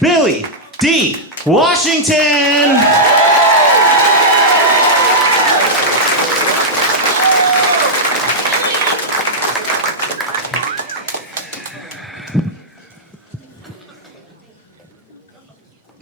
Billy D. Washington.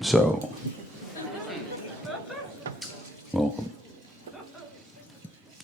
So, welcome.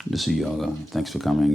Good to see y'all. Thanks for coming.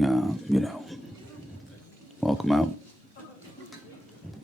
Welcome out.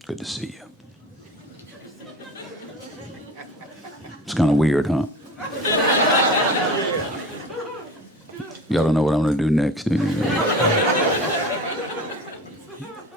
Good to see you. It's kind of weird, huh? Y'all don't know what I'm gonna do next, do you?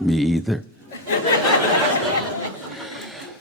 Me either.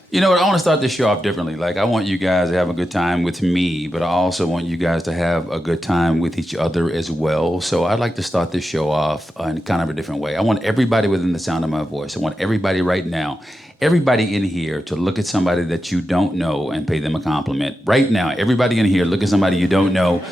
You know what? I want to start this show off differently. Like, I want you guys to have a good time with me, but I also want you guys to have a good time with each other as well. So I'd like to start this show off in kind of a different way. I want everybody within the sound of my voice, I want everybody right now, everybody in here to look at somebody that you don't know and pay them a compliment. Right now, everybody in here, look at somebody you don't know,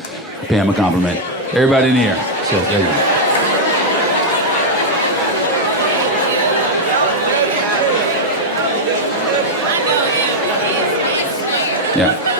pay them a compliment. Everybody in here. So, there you go.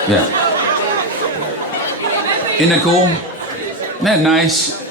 Yeah. Isn't that cool? Isn't that nice?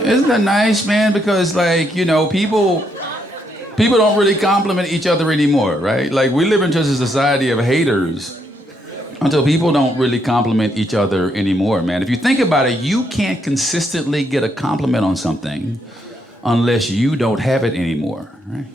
Isn't that nice, man? Because, like, people don't really compliment each other anymore, right? Like, we live in just a society of haters until people don't really compliment each other anymore, man. If you think about it, you can't consistently get a compliment on something unless you don't have it anymore, right?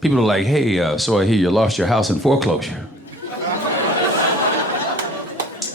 People are like, hey, so I hear you lost your house in foreclosure.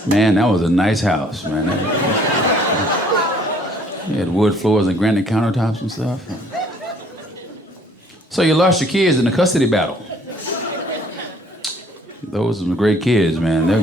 Man, that was a nice house, man. You had wood floors and granite countertops and stuff. So you lost your kids in a custody battle. Those are some great kids, man. They're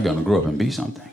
gonna grow up and be something.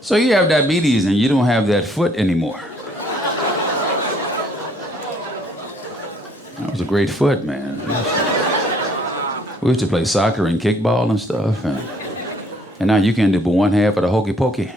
So you have diabetes and you don't have that foot anymore. That was a great foot, man. We used to play soccer and kickball and stuff, and now you can't do but one half of the hokey pokey.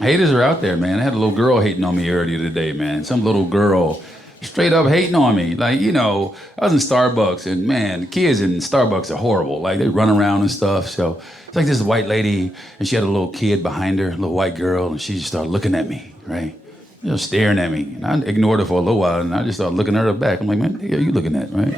Haters are out there, man. I had a little girl hating on me earlier today, man. Some little girl straight up hating on me. Like, I was in Starbucks, and man, the kids in Starbucks are horrible. Like, they run around and stuff. So it's like this white lady, and she had a little kid behind her, a little white girl, and she just started looking at me, right? Just staring at me. And I ignored her for a little while, and I just started looking at her back. I'm like, man, what are you looking at, right?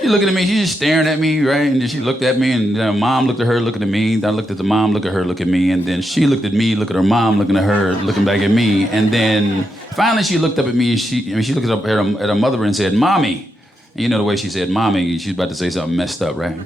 She's looking at me, she's just staring at me, right? And then she looked at me, and then her mom looked at her, looking at me. Then I looked at the mom, look at her, look at me. And then she looked at me, look at her mom, looking at her, looking back at me. And then finally she looked up at me, and she looked up at her mother and said, Mommy. And you know the way she said, Mommy, she's about to say something messed up, right?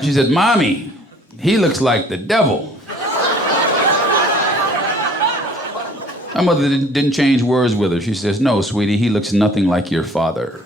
She said, Mommy, he looks like the devil. My mother didn't change words with her. She says, no, sweetie, he looks nothing like your father.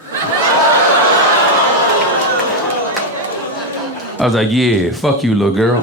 I was like, yeah, fuck you, little girl.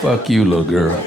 Fuck you, little girl.